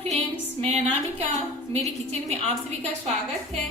Friends, मैं अनामिका। मेरे kitchen में आप सभी का स्वागत है।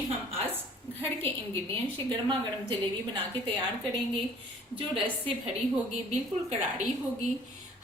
हम आज घर के इंग्रेडिएंट से गर्मा गर्म जलेबी बना के तैयार करेंगे, जो रस से भरी होगी, बिल्कुल करारी होगी,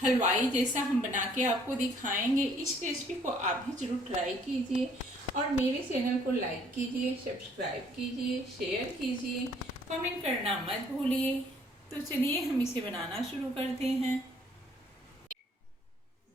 हलवाई जैसा हम बना के आपको दिखाएंगे। इस रेसिपी को आप भी जरूर ट्राई कीजिए और मेरे चैनल को लाइक कीजिए, सब्सक्राइब कीजिए, शेयर कीजिए, कमेंट करना मत भूलिए। तो चलिए हम इसे बनाना शुरू करते हैं।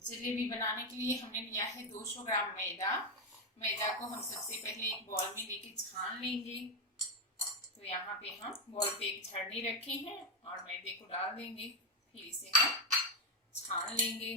जलेबी बनाने के लिए हमने लिया है 200 ग्राम मैदा को हम सबसे पहले एक बॉल में लेके छान लेंगे। तो यहाँ पे हम बॉल पे एक छड़नी रखे हैं और मैदे को डाल देंगे, फिर इसे हम छान लेंगे।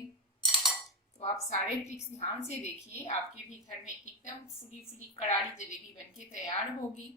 तो आप सारे ट्रिक्स ध्यान से देखिए, आपके भी घर में एकदम फुली फुली करारी जलेबी बनके तैयार होगी।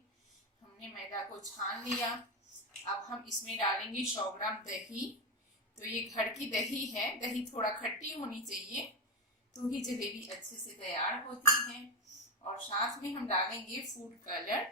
हमने मैदा को छान लिया। अब हम इसमें डालेंगे 100 ग्राम दही। तो ये घर की दही है, दही थोड़ा खट्टी होनी चाहिए तो ही जलेबी अच्छे से तैयार होती है। और साथ में हम डालेंगे फूड कलर।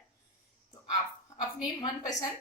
तो आप अपने मनपसंद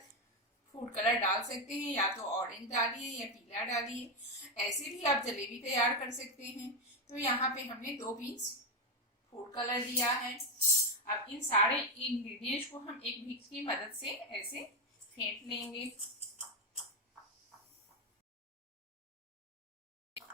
फूड कलर डाल सकते हैं, या तो ऑरेंज डालिए या पीला डालिए, ऐसे भी आप जलेबी तैयार कर सकते हैं। तो यहाँ पे हमने 2 पिंच फूड कलर लिया है। अब इन सारे इंग्रेडिएंट्स को हम एक विक्स की मदद से ऐसे फेंट लेंगे।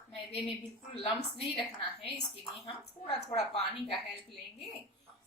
मैदे में बिल्कुल लम्स नहीं रखना है, इसके लिए हम थोड़ा थोड़ा पानी का हेल्प लेंगे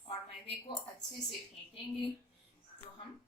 और मैदे को अच्छे से फेंटेंगे। तो हम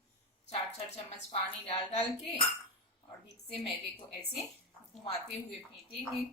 4-4 चम्मच पानी डाल डाल के और बीच से मैदे को ऐसे घुमाते हुए फेंटेंगे।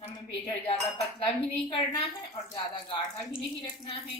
हमें बेटर ज्यादा पतला भी नहीं करना है और ज्यादा गाढ़ा भी नहीं रखना है।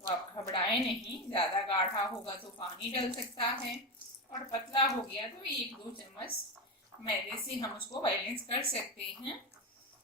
तो आप घबराए नहीं, ज्यादा गाढ़ा होगा तो पानी डल सकता है और पतला हो गया तो 1-2 चम्मच मैदे से हम उसको बैलेंस कर सकते हैं।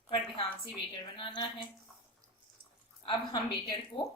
पर ध्यान से बेटर बनाना है। अब हम बेटर को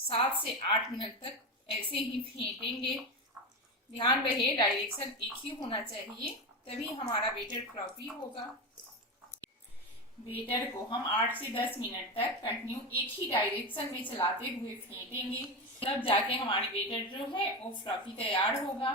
7 से 8 मिनट तक ऐसे ही फेंटेंगे। ध्यान रहे डायरेक्शन एक ही होना चाहिए, तभी हमारा बेटर फ्लफी होगा। बेटर को हम 8 से 10 मिनट तक कंटिन्यू एक ही डायरेक्शन में चलाते हुए फेंटेंगे, तब जाके हमारी बेटर जो है वो फ्लफी तैयार होगा।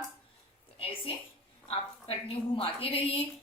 तो ऐसे आप कंटिन्यू घुमाते रहिए।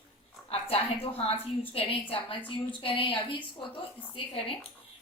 आप चाहें तो हाथ यूज करें, चम्मच यूज करें, या भी इसको तो इससे करें,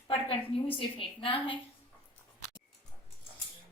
पर कंटिन्यू इसे फेंटना है।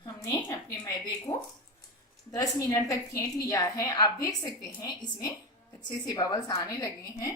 हमने अपने मैदे को 10 मिनट तक फेंट लिया है। आप देख सकते हैं इसमें अच्छे से बबल्स आने लगे हैं।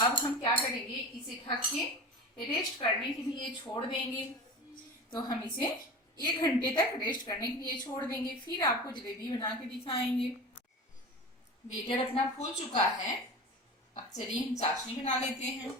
अब हम क्या करेंगे, इसे ढक के रेस्ट करने के लिए छोड़ देंगे। तो हम इसे 1 घंटे तक रेस्ट करने के लिए छोड़ देंगे, फिर आपको जलेबी बना के दिखाएंगे। बेटर अपना फूल चुका है। अब चलिए हम चाशनी बना लेते हैं।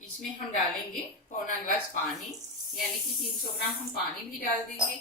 इसमें हम डालेंगे पौना ग्लास पानी, यानी कि 300 ग्राम हम पानी भी डाल देंगे।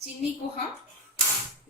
चीनी को हम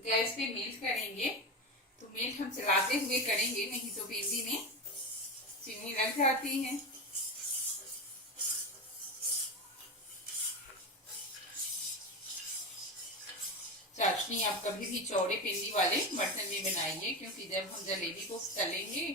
गैस पे मेल्ट करेंगे। तो मेल्ट हम चलाते हुए करेंगे, नहीं तो बेदी में चीनी लग जाती है। चाशनी आप कभी भी चौड़े पेंदी वाले बर्तन में बनाइए, क्योंकि जब हम जलेबी को तलेंगे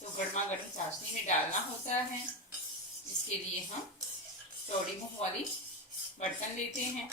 तो गर्मा गर्म चाशनी में डालना होता है। इसके लिए हम चौड़ी मुंह वाली बर्तन लेते हैं।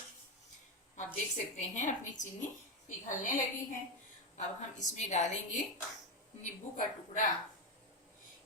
आप देख सकते हैं अपनी चीनी पिघलने लगी है। अब हम इसमें डालेंगे नींबू का टुकड़ा।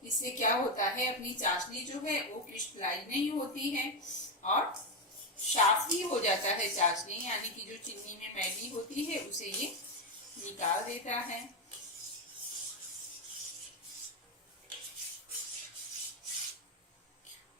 इससे क्या होता है, अपनी चाशनी जो है वो क्रिस्टलाइज नहीं होती है और साफ ही हो जाता है चाशनी, यानी कि जो चीनी में मैदी होती है उसे ये निकाल देता है।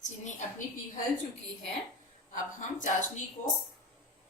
चीनी अपनी पिघल चुकी है। अब हम चाशनी को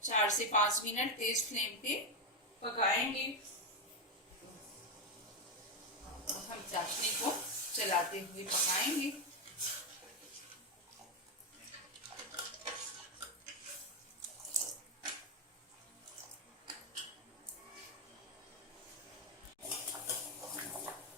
4 से 5 मिनट तेज फ्लेम पे पकाएंगे। हम चाशनी को चलाते हुए पकाएंगे।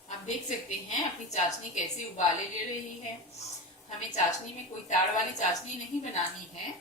आप देख सकते हैं अपनी चाशनी कैसे उबाले ले रही है। हमें चाशनी में कोई ताड़ वाली चाशनी नहीं बनानी है।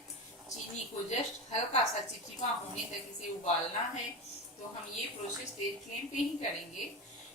चीनी को जस्ट हल्का सा चिपचिपा होने तक इसे उबालना है। तो हम ये प्रोसेस तेज फ्लेम पे ही करेंगे।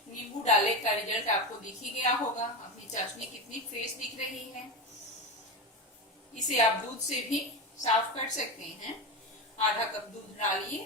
नींबू डाले का रिजल्ट आपको दिख ही गया होगा। अपनी चाशनी कितनी फ्रेश दिख रही है। इसे आप दूध से भी साफ कर सकते हैं। आधा कप दूध डालिए,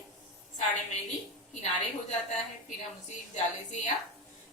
1.5 मिली किनारे हो जाता है, फिर हम उसे एक जाले से या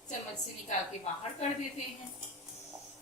चम्मच से निकाल के बाहर कर देते हैं।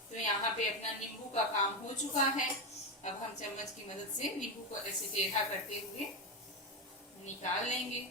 तो यहाँ पे अपना नींबू का काम हो चुका है। अब हम चम्मच की मदद से नींबू को ऐसे टेढ़ा करते हुए निकाल लेंगे।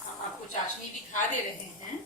हम आपको चाशनी दिखा दे रहे हैं।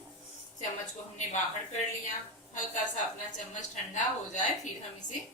चम्मच को हमने बाहर कर लिया। हल्का सा अपना चम्मच ठंडा हो जाए, फिर हम इसे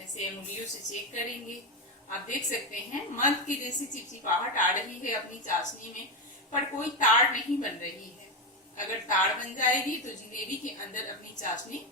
ऐसे उंगलियों से चेक करेंगे। आप देख सकते हैं मध की जैसी चिपचिपाहट आ रही है अपनी चाशनी में, पर कोई ताड़ नहीं बन रही है। अगर ताड़ बन जाएगी तो जलेबी के अंदर अपनी चाशनी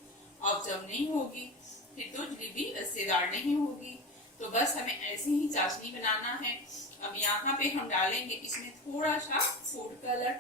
ऑब्जर्व नहीं होगी, फिर तो जलेबी रसेदार नहीं होगी। तो बस हमें ऐसे ही चाशनी बनाना है। अब यहाँ पे हम डालेंगे इसमें थोड़ा सा फूड कलर।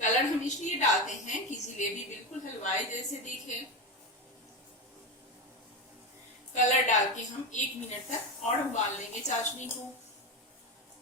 कलर हम इसलिए डालते हैं कि जलेबी बिल्कुल हलवाई जैसे दिखे। कलर डाल के हम 1 मिनट तक और उबाल लेंगे चाशनी को।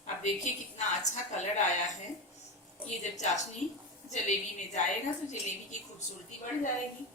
अब देखिए कितना अच्छा कलर आया है। ये जब चाशनी जलेबी में जाएगा तो जलेबी की खूबसूरती बढ़ जाएगी।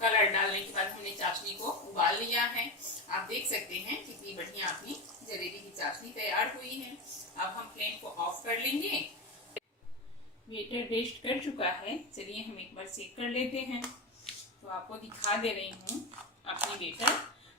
कलर डालने के बाद हमने चाशनी को उबाल लिया है। आप देख सकते हैं कितनी बढ़िया अपनी जलेबी की चाशनी तैयार हुई है। अब हम फ्लेम को ऑफ कर लेंगे। बेटर रेस्ट कर चुका है, चलिए हम एक बार चेक कर लेते हैं। तो आपको दिखा दे रही हूँ, अपनी बेटर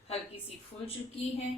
हल्की सी फूल चुकी है।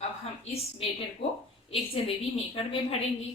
अब हम इस बेटर को एक जलेबी मेकर में भरेंगे।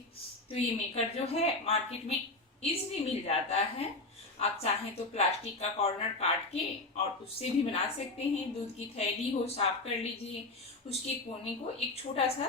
तो ये मेकर जो है मार्केट में इजीली मिल जाता है। आप चाहें तो प्लास्टिक का कॉर्नर काट के और उससे भी बना सकते हैं। दूध की थैली हो, साफ कर लीजिए, उसके कोने को एक छोटा सा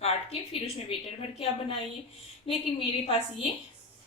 काट के फिर उसमें बेटर भर के आप बनाइए। लेकिन मेरे पास ये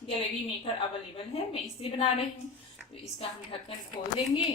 जलेबी मेकर अवेलेबल है, मैं इससे बना रही हूँ। तो इसका हम ढक्कन खोल देंगे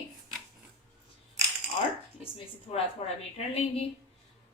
और इसमें से थोड़ा थोड़ा बेटर लेंगे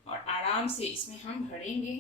और आराम से इसमें हम भरेंगे।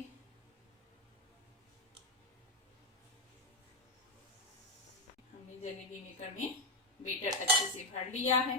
हमने जलेबी मेकर में बेटर अच्छे से भर लिया है,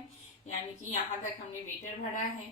यानी कि यहाँ तक हमने बेटर भरा है।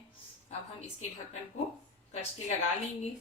अब हम इसके ढक्कन को कस के लगा लेंगे।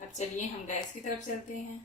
अब चलिए हम गैस की तरफ चलते हैं।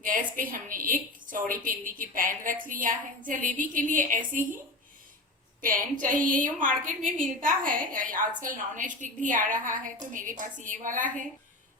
गैस पे हमने एक चौड़ी पेंदी की पैन रख लिया है। जलेबी के लिए ऐसे ही पैन चाहिए, ये मार्केट में मिलता है। आजकल नॉन स्टिक भी आ रहा है, तो मेरे पास ये वाला है।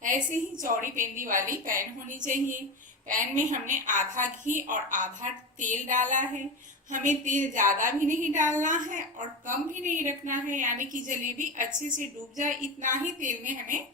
ऐसे ही चौड़ी पेंदी वाली पैन होनी चाहिए। पैन में हमने आधा घी और आधा तेल डाला है। हमें तेल ज्यादा भी नहीं डालना है और कम भी नहीं रखना है, यानी कि जलेबी अच्छे से डूब जाए, इतना ही तेल में हमें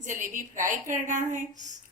जलेबी फ्राई करना है।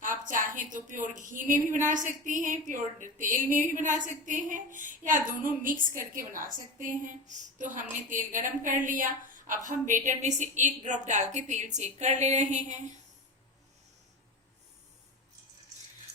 आप चाहें तो प्योर घी में भी बना सकते हैं, प्योर तेल में भी बना सकते हैं, या दोनों मिक्स करके बना सकते हैं। तो हमने तेल गरम कर लिया। अब हम बेटर में से 1 ड्रॉप डाल के तेल चेक कर ले रहे हैं।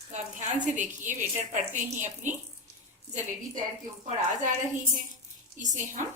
तो आप ध्यान से देखिए, बेटर पड़ते ही अपनी जलेबी तैर के ऊपर आ जा रही है। इसे हम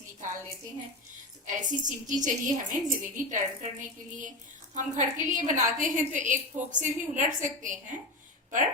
निकाल लेते हैं। तो ऐसी चिमटी चाहिए हमें जलेबी टर्न करने के लिए। हम घर के लिए बनाते हैं तो एक फोक से भी उलट सकते हैं, पर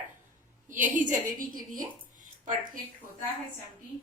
यही जलेबी के लिए परफेक्ट होता है चमटी।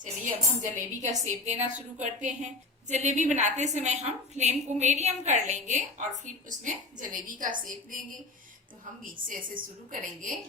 चलिए अब हम जलेबी का शेप देना शुरू करते हैं। जलेबी बनाते समय हम फ्लेम को मीडियम कर लेंगे और फिर उसमें जलेबी का शेप देंगे। तो हम बीच से ऐसे शुरू करेंगे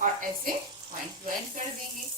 और ऐसे पॉइंट ज्वाइन कर देंगे।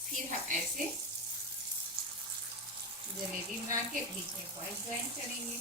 फिर हम ऐसे जलेबी बना के बीच में पॉइंट ज्वाइन करेंगे।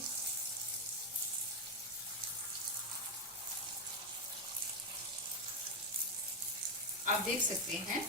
आप देख सकते हैं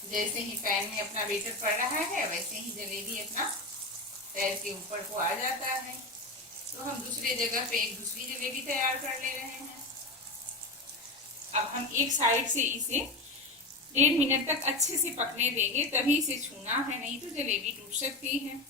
जैसे ही पैन में अपना बेटर पड़ रहा है, वैसे ही जलेबी अपना पैर के ऊपर को आ जाता है। तो हम दूसरे जगह पे एक दूसरी जलेबी तैयार कर ले रहे हैं। अब हम एक साइड से इसे 1.5 मिनट तक अच्छे से पकने देंगे, तभी इसे छूना है, नहीं तो जलेबी टूट सकती है।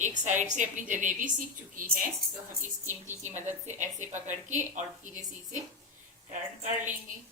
एक साइड से अपनी जलेबी सीख चुकी है, तो हम इस चिमटी की मदद से ऐसे पकड़ के और धीरे से इसे टर्न कर लेंगे।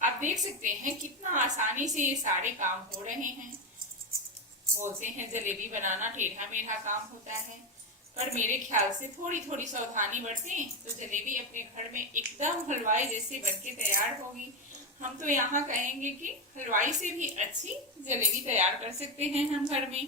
आप देख सकते हैं कितना आसानी से ये सारे काम हो रहे हैं। बोलते हैं जलेबी बनाना टेढ़ा मेढ़ा काम होता है, पर मेरे ख्याल से थोड़ी थोड़ी सावधानी बरतें तो जलेबी अपने घर में एकदम हलवाई जैसी बनके तैयार होगी। हम तो यहाँ कहेंगे कि हलवाई से भी अच्छी जलेबी तैयार कर सकते हैं हम घर में।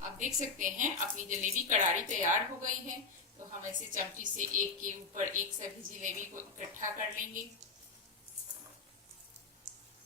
आप देख सकते हैं अपनी जलेबी करारी तैयार हो गई है। तो हम ऐसे चमची से एक के ऊपर एक सभी जलेबी को इकट्ठा कर लेंगे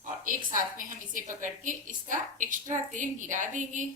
और एक साथ में हम इसे पकड़ के इसका एक्स्ट्रा तेल गिरा देंगे।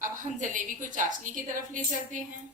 अब हम जलेबी को चाशनी की तरफ ले चलते हैं।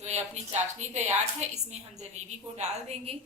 तो ये अपनी चाशनी तैयार है, इसमें हम जलेबी को डाल देंगे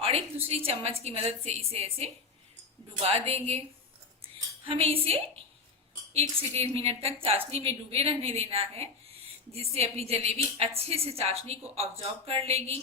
और एक दूसरी चम्मच की मदद से इसे ऐसे डुबा देंगे। हमें इसे 1 से 1.5 मिनट तक चाशनी में डूबे रहने देना है, जिससे अपनी जलेबी अच्छे से चाशनी को ऑब्जॉर्व कर लेगी।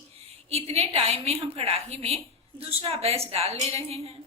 इतने टाइम में हम कढ़ाई में दूसरा बैच डाल ले रहे हैं।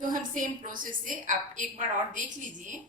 तो हम सेम प्रोसेस से आप एक बार और देख लीजिए,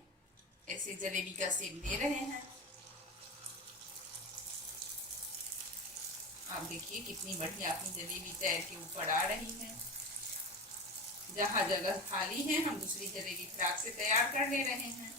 ऐसे जलेबी का शेप दे रहे हैं। आप देखिए कितनी बढ़िया अपनी जलेबी तैर के ऊपर आ रही है। जहां जगह खाली है हम दूसरी जलेबी फ्राक से तैयार कर ले रहे हैं।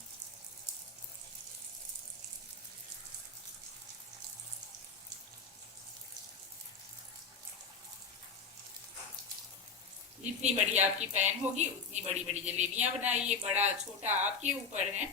जितनी बड़ी आपकी पैन होगी उतनी बड़ी बड़ी जलेबियां बनाइए, बड़ा छोटा आपके ऊपर है।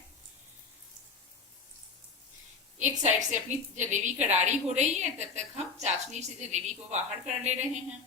एक साइड से अपनी जलेबी करारी हो रही है, तब तक हम चाशनी से जलेबी को बाहर कर ले रहे हैं।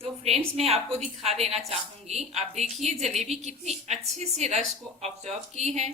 तो फ्रेंड्स, मैं आपको दिखा देना चाहूंगी, आप देखिए जलेबी कितनी अच्छे से रस को ऑब्जॉर्व की है।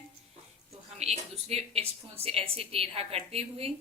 तो हम एक दूसरे स्पून से ऐसे टेढ़ा करते हुए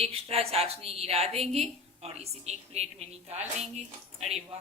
एक्स्ट्रा चाशनी गिरा देंगे और इसे एक प्लेट में निकाल लेंगे। अरे वाह,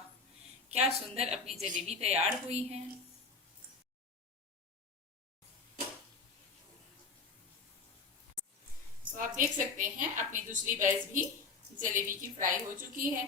क्या सुंदर अपनी जलेबी तैयार हुई है। तो आप देख सकते हैं अपनी दूसरी बैच भी जलेबी की फ्राई हो चुकी है।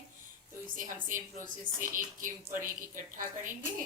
तो इसे हम सेम प्रोसेस से एक के ऊपर एक इकट्ठा करेंगे।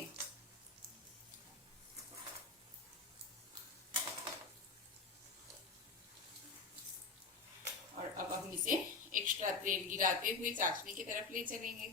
और अब हम इसे एक्स्ट्रा तेल गिराते हुए चाशनी की तरफ ले चलेंगे।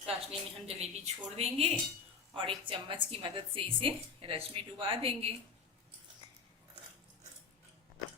चाशनी में हम जलेबी छोड़ देंगे और एक चम्मच की मदद से इसे रस में डुबा देंगे।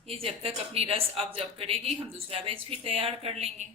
ये जब तक अपनी रस ऑब्जॉर्व करेगी हम दूसरा बैच फिर तैयार कर लेंगे।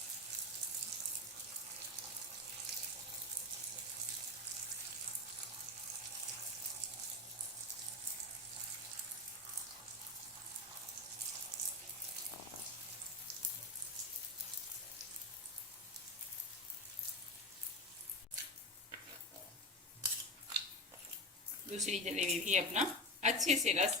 दूसरी जलेबी भी अपना अच्छे से रस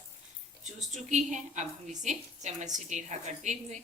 चूस चुकी है। अब हम इसे चम्मच से टेढ़ा करते हुए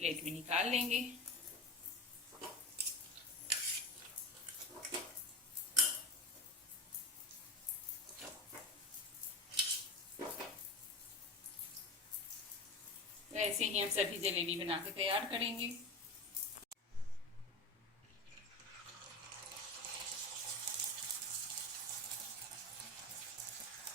प्लेट में निकाल लेंगे। तो ऐसे ही हम सभी जलेबी बना के तैयार करेंगे।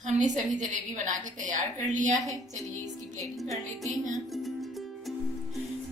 हमने सभी जलेबी बना के तैयार कर लिया है। चलिए इसकी प्लेटिंग कर लेते हैं।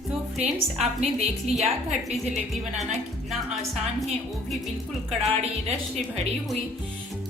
तो फ्रेंड्स, आपने देख लिया घर पे जलेबी बनाना कितना आसान है, वो भी बिल्कुल करारी रस से भरी हुई।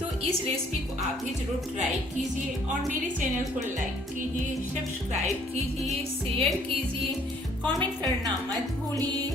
तो इस रेसिपी को आप भी जरूर ट्राई कीजिए और मेरे चैनल को लाइक कीजिए, सब्सक्राइब कीजिए, शेयर कीजिए, कमेंट करना मत भूलिए।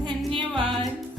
धन्यवाद।